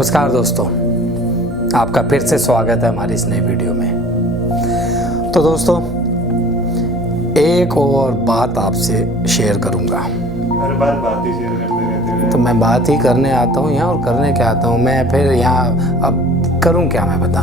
नमस्कार दोस्तों, आपका फिर से स्वागत है हमारी इस नई वीडियो में। तो दोस्तों, एक और बात आपसे शेयर करूंगा। हर बार बात ही शेयर करते रहते हैं। तो मैं बात ही करने आता हूँ यहाँ, और करने क्या आता हूँ मैं फिर यहाँ। अब करूँ क्या मैं बता,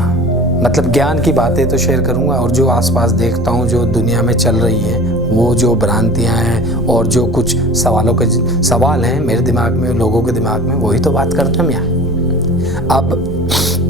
मतलब ज्ञान की बातें तो शेयर करूँगा, और जो आसपास देखता हूँ, जो दुनिया में चल रही है, वो जो भ्रांतियाँ हैं और जो कुछ सवाल हैं मेरे दिमाग में, लोगों के दिमाग में, वही तो बात करते हैं हम यहाँ। अब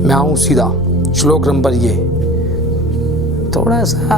मैं आऊँ सीधा श्लोक नंबर ये, थोड़ा सा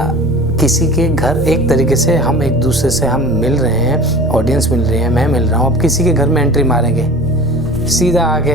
किसी के घर, एक तरीके से हम एक दूसरे से हम मिल रहे हैं, ऑडियंस मिल रही है, मैं मिल रहा हूँ। अब किसी के घर में एंट्री मारेंगे, सीधा आके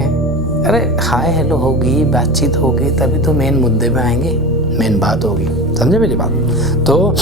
अरे हाय हेलो होगी, बातचीत होगी, तभी तो मेन मुद्दे पे आएंगे, मेन बात होगी। समझे मेरी बात? तो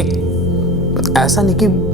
एक ऐसा नहीं कि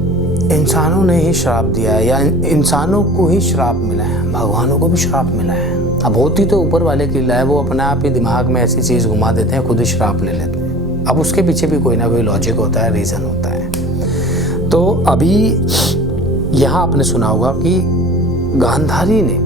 इंसानों ने ही श्राप दिया है या इंसानों को ही श्राप मिला है, भगवानों को भी श्राप मिला है। अब होती तो ऊपर वाले की लीला है, वो अपने आप ही दिमाग में ऐसी चीज़ घुमा देते हैं, खुद ही श्राप ले लेते हैं। अब उसके पीछे भी कोई ना कोई लॉजिक होता है, रीज़न होता है। तो अभी यहाँ आपने सुना होगा कि गांधारी ने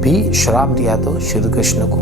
भी श्राप दिया तो श्री कृष्ण को।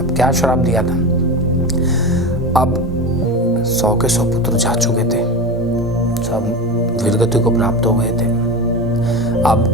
अब क्या श्राप दिया था? अब 100 के 100 पुत्र जा चुके थे, सब वीरगति को प्राप्त हो गए थे। अब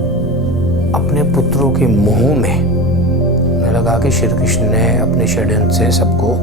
अपने पुत्रों के मुंह में लगा कि श्री कृष्ण ने अपने षड्यंत्र से सबको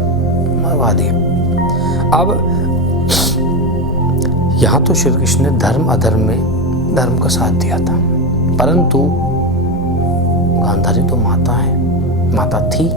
मरवा दिया। अब यहाँ तो श्री कृष्ण ने धर्म अधर्म में धर्म का साथ दिया था, परंतु गांधारी तो माता है, माता थी,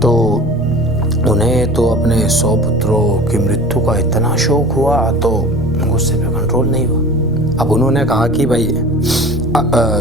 तो उन्हें तो अपने 100 पुत्रों की मृत्यु का इतना शोक हुआ, तो गुस्से पे कंट्रोल नहीं हुआ। अब उन्होंने कहा कि भाई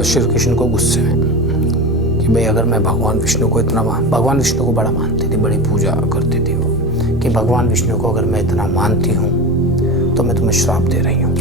श्री कृष्ण को गुस्से में कि भाई अगर मैं भगवान विष्णु को इतना भगवान विष्णु को बड़ा मानती थी, बड़ी पूजा करती थी वो, कि भगवान विष्णु को अगर मैं इतना मानती हूँ तो मैं तुम्हें श्राप दे रही हूँ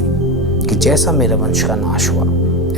कि जैसा मेरे वंश का नाश हुआ,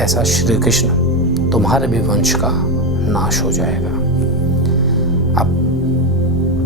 ऐसा श्री कृष्ण तुम्हारे भी वंश का नाश हो जाएगा। अब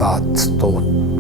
बात तो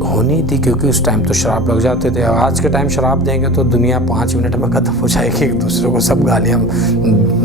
होनी थी, क्योंकि उस टाइम तो श्राप लग जाते थे। आज के टाइम श्राप देंगे तो दुनिया 5 मिनट में खत्म हो जाएगी, एक दूसरे को सब गालियाँ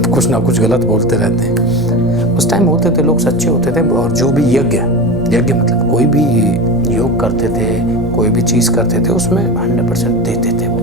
कुछ ना कुछ गलत बोलते रहते हैं। उस टाइम होते थे, लोग सच्चे होते थे, और जो भी यज्ञ मतलब कोई भी योग करते थे, कोई भी चीज़ करते थे, उसमें 100% देते थे वो।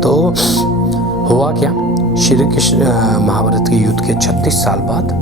तो हुआ क्या, श्री कृष्ण महाभारत के युद्ध के 36 साल बाद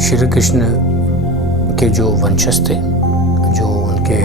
श्री कृष्ण के जो वंशज थे, जो उनके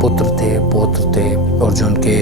पुत्र थे, पौत्र थे, और जो उनके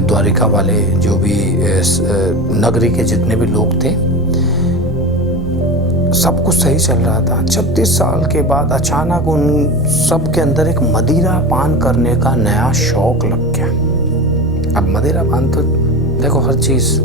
द्वारिका वाले जो भी नगरी के जितने भी लोग थे, सब कुछ सही चल रहा था। 36 साल के बाद अचानक उन सब के अंदर एक मदिरा पान करने का नया शौक लग गया। अब मदिरा पान तो देखो, हर चीज़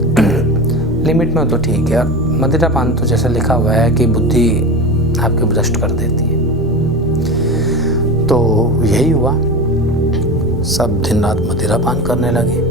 लिमिट में तो ठीक है। मदिरा पान तो जैसा लिखा हुआ है कि बुद्धि आपकी भ्रष्ट कर देती है। तो यही हुआ, सब दिन रात मदिरा पान करने लगे।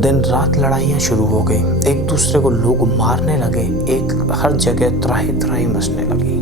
दिन रात लड़ाइयाँ शुरू हो गई, एक दूसरे को लोग मारने लगे, एक हर जगह त्राही त्राही मचने लगी।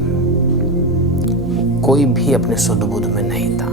कोई भी अपने सुध बुध में नहीं था।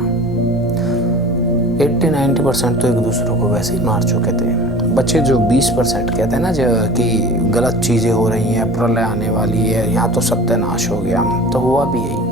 80-90% तो एक दूसरे को वैसे ही मार चुके थे। बच्चे जो 20% कहते हैं ना, जो कि गलत चीज़ें हो रही हैं, प्रलय आने वाली है, यहाँ तो सत्यानाश हो गया, तो हुआ भी यही।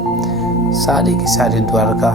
सारी की सारी द्वारका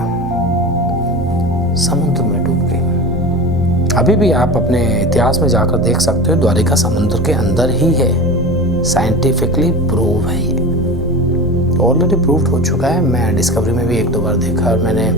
समुद्र में डूब गई। अभी भी आप अपने इतिहास में जाकर देख सकते हो, द्वारिका समुद्र के अंदर ही है। साइंटिफिकली प्रूव है, ये ऑलरेडी प्रूव्ड हो चुका है। मैं डिस्कवरी में भी 1-2 बार देखा, और मैंने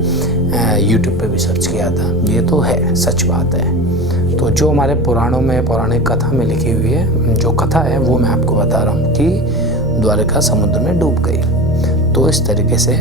यूट्यूब पे भी सर्च किया था। ये तो है, सच बात है। तो जो हमारे पुराणों में, पौराणिक कथा में लिखी हुई है, जो कथा है वो मैं आपको बता रहा हूँ कि द्वारिका समुद्र में डूब गई। तो इस तरीके से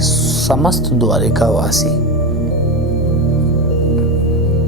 समस्त द्वारिकावासी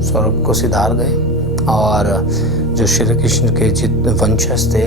स्वर्ग को सिधार गए, और जो श्री कृष्ण के जितने वंशज थे,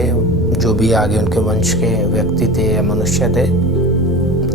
जो भी आगे उनके वंश के व्यक्ति थे या मनुष्य थे,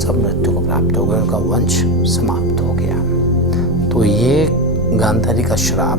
सब मृत्यु को प्राप्त हो गए, उनका वंश समाप्त हो गया। तो ये गांधारी का श्राप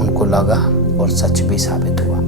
उनको लगा और सच भी साबित हुआ।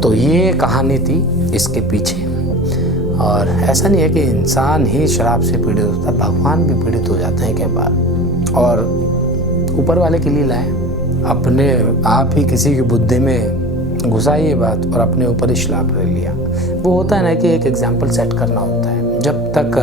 तो ये कहानी थी इसके पीछे। और ऐसा नहीं है कि इंसान ही श्राप से पीड़ित होता, भगवान भी पीड़ित हो जाते हैं कई बार। और ऊपर वाले की लीला है, अपने आप ही किसी की बुद्धि में घुसाई ये बात और अपने ऊपर ही श्राप ले लिया। वो होता है ना कि एक एग्जाम्पल सेट करना होता है। जब तक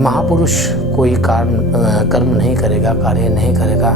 महापुरुष कोई कर्म नहीं करेगा, कार्य नहीं करेगा,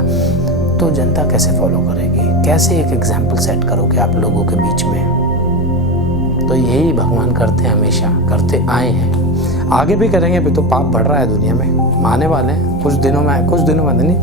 तो जनता कैसे फॉलो करेगी? कैसे एक एग्जाम्पल सेट करोगे आप लोगों के बीच में? तो यही भगवान करते हैं, हमेशा करते आए हैं, आगे भी करेंगे। अभी तो पाप बढ़ रहा है दुनिया में, आने वाले हैं कुछ दिनों में नहीं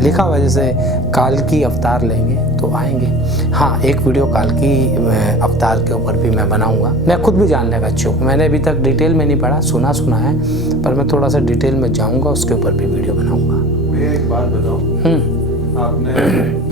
लिखा हुआ है, जैसे काल की अवतार लेंगे तो आएंगे। हाँ, एक वीडियो काल की अवतार के ऊपर भी मैं बनाऊंगा। मैं खुद भी जानने का इच्छुक हूँ। मैंने अभी तक डिटेल में नहीं पढ़ा, सुना है, पर मैं थोड़ा सा डिटेल में जाऊंगा, उसके ऊपर भी वीडियो बनाऊंगा। भैया एक बात बताओ, आपने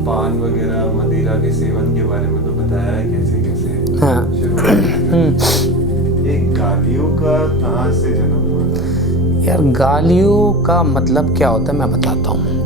पान वगैरह मदिरा के सेवन के बारे में तो बताया है कैसे कैसे हाँ। एक गालियों का कहाँ से जन्म हुआ था? यार गालियों का मतलब क्या होता है मैं बताता हूँ।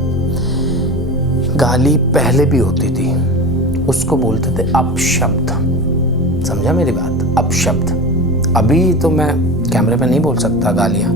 गाली पहले भी होती थी, उसको बोलते थे अपशब्द। समझा मेरी बात? अपशब्द। अभी तो मैं कैमरे पे नहीं बोल सकता गालियाँ,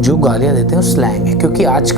जो गालियाँ देते हैं वो स्लैंग है, क्योंकि आज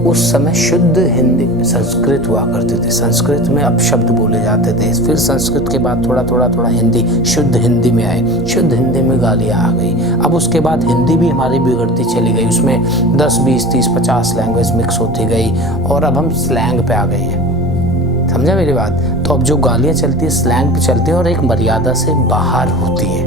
उस समय शुद्ध हिंदी संस्कृत हुआ करती थी। संस्कृत में अपशब्द बोले जाते थे, फिर संस्कृत के बाद थोड़ा हिंदी, शुद्ध हिंदी में आए, शुद्ध हिंदी में गालियाँ आ गई। अब उसके बाद हिंदी भी हमारी बिगड़ती चली गई, उसमें 10, 20, 30, 50 लैंग्वेज मिक्स होती गई और अब हम स्लैंग पे आ गए हैं। समझा मेरी बात? तो अब जो गालियाँ चलती है स्लैंग पे चलती है और एक मर्यादा से बाहर होती है।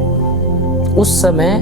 उस समय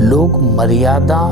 लोग मर्यादा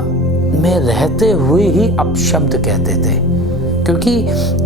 में रहते हुए ही अपशब्द कहते थे, क्योंकि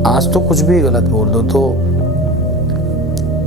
आज तो कुछ भी गलत बोल दो तो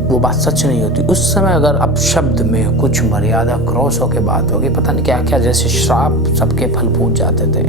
वो बात सच नहीं होती। उस समय अगर अपशब्द में कुछ मर्यादा क्रॉस होके बात होगी, पता नहीं क्या क्या, जैसे श्राप सबके फल फूट जाते थे।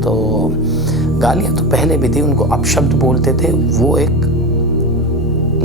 तो गालियाँ तो पहले भी थी, उनको अपशब्द बोलते थे। वो एक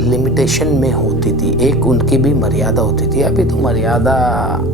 लिमिटेशन में होती थी, एक उनकी भी मर्यादा होती थी। अभी तो मर्यादा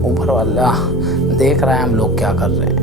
ऊपर वाला देख रहा है हम लोग क्या कर रहे हैं।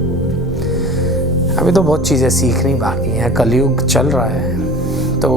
अभी तो बहुत चीज़ें सीखनी बाकी हैं, कलयुग चल रहा है। तो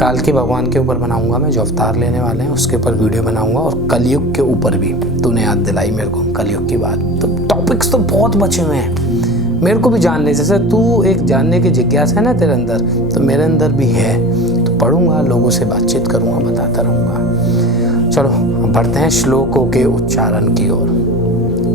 काल के भगवान के ऊपर बनाऊंगा मैं, जो अवतार लेने वाले हैं उसके ऊपर वीडियो बनाऊंगा, और कलयुग के ऊपर भी। तूने याद दिलाई मेरे को कलयुग की बात। तो टॉपिक्स तो बहुत बचे हुए हैं मेरे को भी जानने, जैसे तू एक जानने की जिज्ञासा है ना तेरे अंदर, तो मेरे अंदर भी है। तो पढ़ूंगा, लोगों से बातचीत करूंगा, बताता रहूँगा। चलो बढ़ते हैं श्लोकों के उच्चारण की ओर।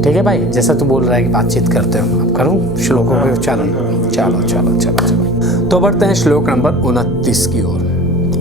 ठीक है भाई, जैसा तू बोल रहा है कि बातचीत करते हो, अब करूँ श्लोकों के उच्चारण? चलो। तो बढ़ते हैं श्लोक नंबर 29 की ओर।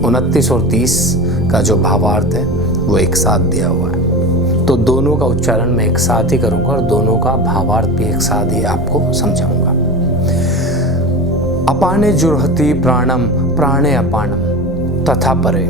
29 और 30 का जो भावार्थ है वो एक साथ दिया हुआ है, तो दोनों का उच्चारण मैं एक साथ ही करूँगा और दोनों का भावार्थ भी एक साथ ही आपको समझाऊंगा। अपाने जुर्हति प्राणम प्राणे अपानम तथा परे,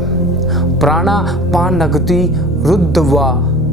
प्राणापान नगति रुद्धवा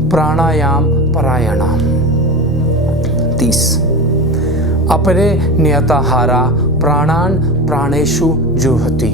प्राणायाम परायणाम। 30 अपरे नियताहारा प्राणान प्राणेषु जुह्वति,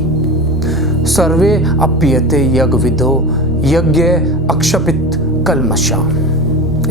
सर्वे अप्यते यज्ञविदो यज्ञ अक्षपित कलमशा।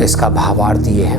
इसका भावार्थ ये है,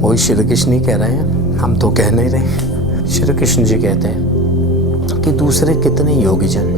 वही श्री कृष्ण ही कह रहे हैं, हम तो कह नहीं रहे। श्री कृष्ण जी कहते हैं कि दूसरे कितने योगी जन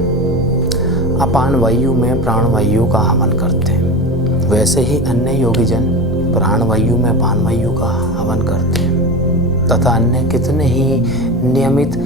अपान वायु में प्राण वायु का हवन करते हैं, वैसे ही अन्य योगी जन प्राण वायु में पान वायु का हवन करते हैं, तथा अन्य कितने ही नियमित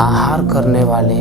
आहार करने वाले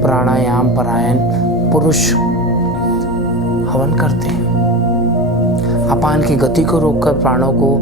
प्राणायाम परायण पुरुष हवन करते हैं। अपान की गति को रोककर प्राणों को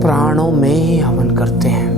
प्राणों में ही हवन करते हैं।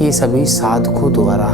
ये सभी साधकों द्वारा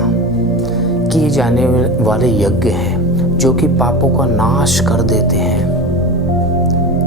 किए जाने वाले यज्ञ हैं जो कि पापों का नाश कर देते हैं।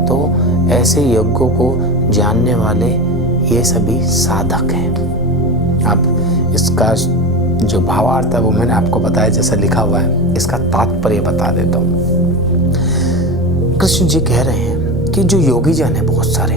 तो ऐसे यज्ञों को जानने वाले ये सभी साधक हैं। अब इसका जो भावार्थ है वो मैंने आपको बताया जैसा लिखा हुआ है, इसका तात्पर्य बता देता हूँ। कृष्ण जी कह रहे हैं कि जो योगी जन है बहुत सारे,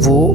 वो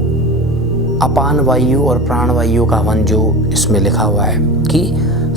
अपान वायु और प्राण वायु का हवन, जो इसमें लिखा हुआ है कि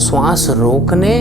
श्वास रोकने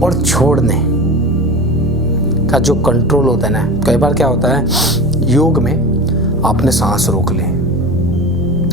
और छोड़ने का जो कंट्रोल होता है ना, कई बार क्या होता है योग में आपने सांस रोक ली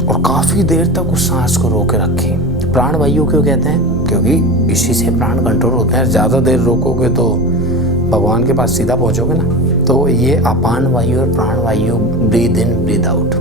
और काफ़ी देर तक उस सांस को रोके रखी। प्राण वायु क्यों कहते हैं? क्योंकि इसी से प्राण कंट्रोल होते हैं। ज़्यादा देर रोकोगे तो भगवान के पास सीधा पहुंचोगे ना। तो ये अपान वायु और प्राण वायु, ब्रीद इन ब्रीद आउट,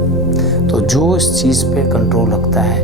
तो जो इस चीज़ पे कंट्रोल रखता है,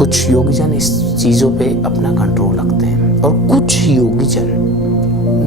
कुछ योगीजन इस चीज़ों पे अपना कंट्रोल रखते हैं और कुछ योगीजन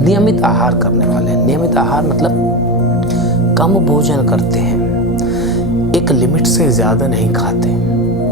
नियमित आहार करने वाले हैं। नियमित आहार मतलब कम भोजन करते हैं, एक लिमिट से ज़्यादा नहीं खाते।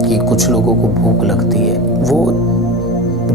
कि कुछ लोगों को भूख लगती है, वो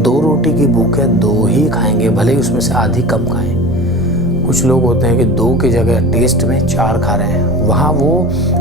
2 रोटी की भूख है 2 ही खाएंगे, भले ही उसमें से आधी कम खाएं। कुछ लोग होते हैं कि 2 की जगह टेस्ट में 4 खा रहे हैं। वहाँ वो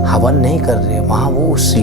हवन नहीं कर रहे, वहाँ वो उस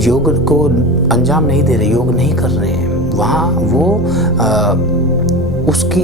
योग को अंजाम नहीं दे रहे, योग नहीं कर रहे हैं। वहाँ वो उसकी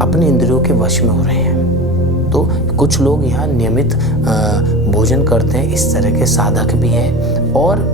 अपनी इंद्रियों के वश में हो रहे हैं। तो कुछ लोग यहाँ नियमित भोजन करते हैं, इस तरह के साधक भी हैं। और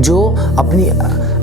जो अपनी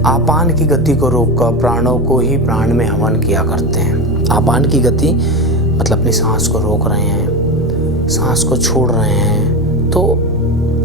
आपान की गति को रोककर प्राणों को ही प्राण में हवन किया करते हैं। आपान की गति मतलब अपनी सांस को रोक रहे हैं, सांस को छोड़ रहे हैं। तो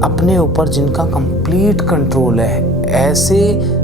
अपने ऊपर जिनका कंप्लीट कंट्रोल है, ऐसे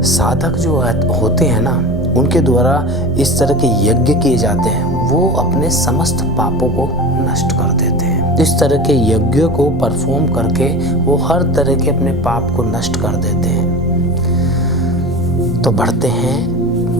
साधक जो होते हैं ना, उनके द्वारा इस तरह के यज्ञ किए जाते हैं, वो अपने समस्त पापों को नष्ट कर देते हैं। इस तरह के यज्ञ को परफॉर्म करके वो हर तरह के अपने पाप को नष्ट कर देते हैं। तो बढ़ते हैं,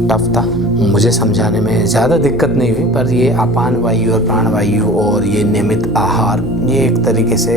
टफ था, मुझे समझाने में ज़्यादा दिक्कत नहीं हुई, पर ये अपान वायु और प्राण वायु और ये नियमित आहार, ये एक तरीके से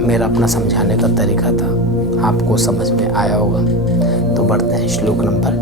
मेरा अपना समझाने का तरीका था, आपको समझ में आया होगा। तो बढ़ते हैं श्लोक नंबर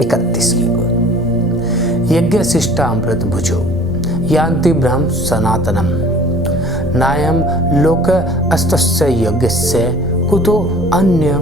31 की ओर। यज्ञ शिष्टा अमृत भुजो यान्ति ब्रह्म सनातनम नायम लोक अस्तस्य यज्ञस्य कुतो अन्य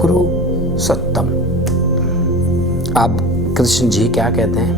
कुरु सत्तम। अब कृष्ण जी क्या कहते हैं?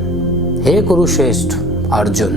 हे कुरुश्रेष्ठ अर्जुन,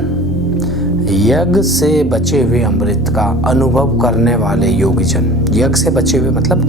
यज्ञ से बचे हुए अमृत का अनुभव करने वाले योगीजन, यज्ञ से बचे हुए मतलब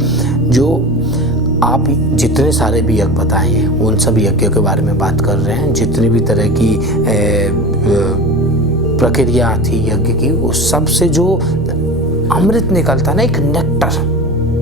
जो आप जितने सारे भी यज्ञ बताए हैं उन सब यज्ञों के बारे में बात कर रहे हैं। जितनी भी तरह की प्रक्रिया थी यज्ञ की, उस सब से जो अमृत निकलता है ना, एक नेक्टर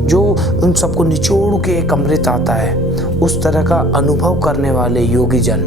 जो उन सबको निचोड़ के एक अमृत आता है, उस तरह का अनुभव करने वाले योगीजन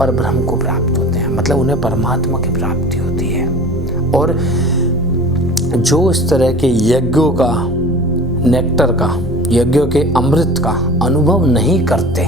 परब्रह्म को प्राप्त होते हैं। मतलब उन्हें परमात्मा की प्राप्ति होती है। और जो इस तरह के यज्ञों का नेक्टर का, यज्ञों के अमृत का अनुभव नहीं करते,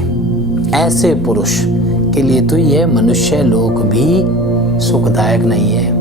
ऐसे पुरुष के लिए तो यह मनुष्य लोक भी सुखदायक नहीं है।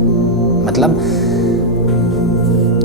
मतलब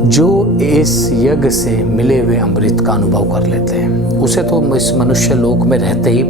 जो इस यज्ञ से मिले हुए अमृत का अनुभव कर लेते हैं, उसे तो इस मनुष्य लोक में रहते ही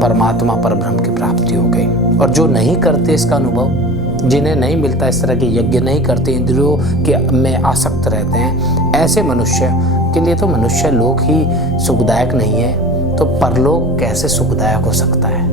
परमात्मा परब्रह्म की प्राप्ति हो गई। और जो नहीं करते इसका अनुभव, जिन्हें नहीं मिलता, इस तरह के यज्ञ नहीं करते, इंद्रियों के में आसक्त रहते हैं, ऐसे मनुष्य के लिए तो मनुष्य लोक ही सुखदायक नहीं है, तो परलोक कैसे सुखदायक हो सकता है?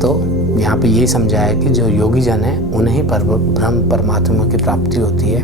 तो यहाँ पे ये समझाया कि जो योगी जन है उन्हें ही ब्रह्म परमात्मा की प्राप्ति होती है।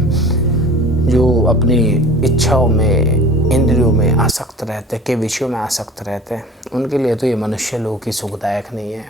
जो अपनी इच्छाओं में, इंद्रियों में आसक्त रहते, के विषयों में आसक्त रहते हैं, उनके लिए तो ये मनुष्य लोक ही सुखदायक नहीं है।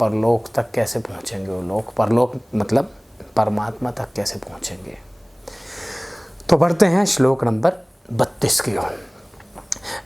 परलोक तक कैसे पहुँचेंगे वो लोग? परलोक मतलब परमात्मा तक कैसे पहुँचेंगे? तो बढ़ते हैं श्लोक नंबर 32 की ओर।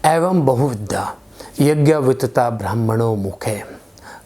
एवं बहुविद्या यज्ञ वितता ब्राह्मणों मुखे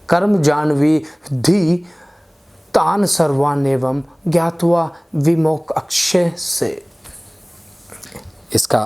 कर्म जानवी धी तान सर्वान एवं ज्ञात्वा विमोक अक्षय से। इसका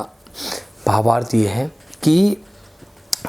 भावार्थ ये है कि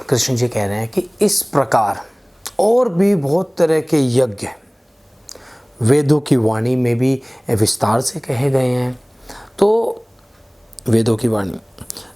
कृष्ण जी कह रहे हैं कि इस प्रकार और भी बहुत तरह के यज्ञ वेदों की वाणी में भी विस्तार से कहे गए हैं। तो वेदों की वाणी,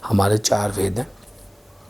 हमारे 4 वेद हैं,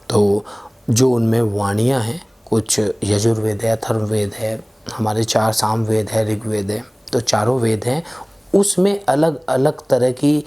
तो जो उनमें वाणियाँ हैं, कुछ यजुर्वेद है, अथर्ववेद है, हमारे 4 सामवेद है, ऋग्वेद है, तो चारों वेद हैं। उसमें अलग अलग तरह की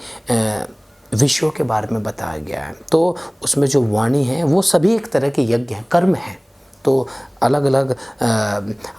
विषयों के बारे में बताया गया है। तो उसमें जो वाणी है वो सभी एक तरह के यज्ञ हैं, कर्म हैं। तो अलग अलग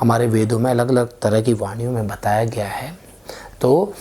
हमारे वेदों में अलग अलग तरह की वाणियों में बताया गया है। तो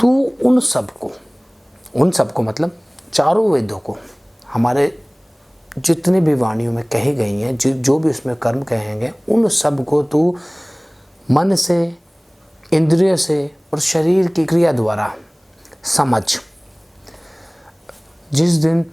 तू उन सबको मतलब चारों वेदों को, हमारे जितने भी वाणियों में कही गई हैं, जो भी उसमें कर्म कहेंगे, उन सब को तू मन से, इंद्रिय से और शरीर की क्रिया द्वारा समझ। जिस दिन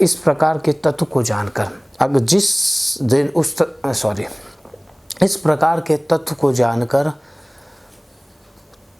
इस प्रकार के तत्व को जानकर, अगर जिस दिन इस प्रकार के तत्व को जानकर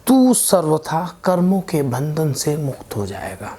तू सर्वथा कर्मों के बंधन से मुक्त हो जाएगा।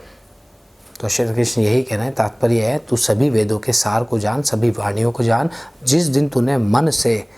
तो श्री कृष्ण यही कह रहे हैं, तात्पर्य है तू सभी वेदों के सार को जान, सभी वाणियों को जान। जिस दिन तूने मन से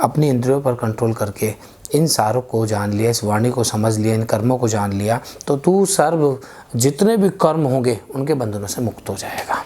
अपनी इंद्रियों पर कंट्रोल करके इन सारों को जान लिया, इस वाणी को समझ लिया, इन कर्मों को जान लिया, तो तू सर्व जितने भी कर्म होंगे उनके बंधनों से मुक्त हो जाएगा।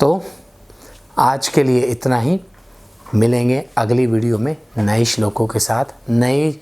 तो आज के लिए इतना ही। मिलेंगे अगली वीडियो में नए श्लोकों के साथ, नए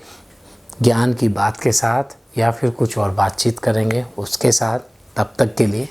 ज्ञान की बात के साथ, या फिर कुछ और बातचीत करेंगे उसके साथ। तब तक के लिए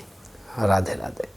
राधे राधे।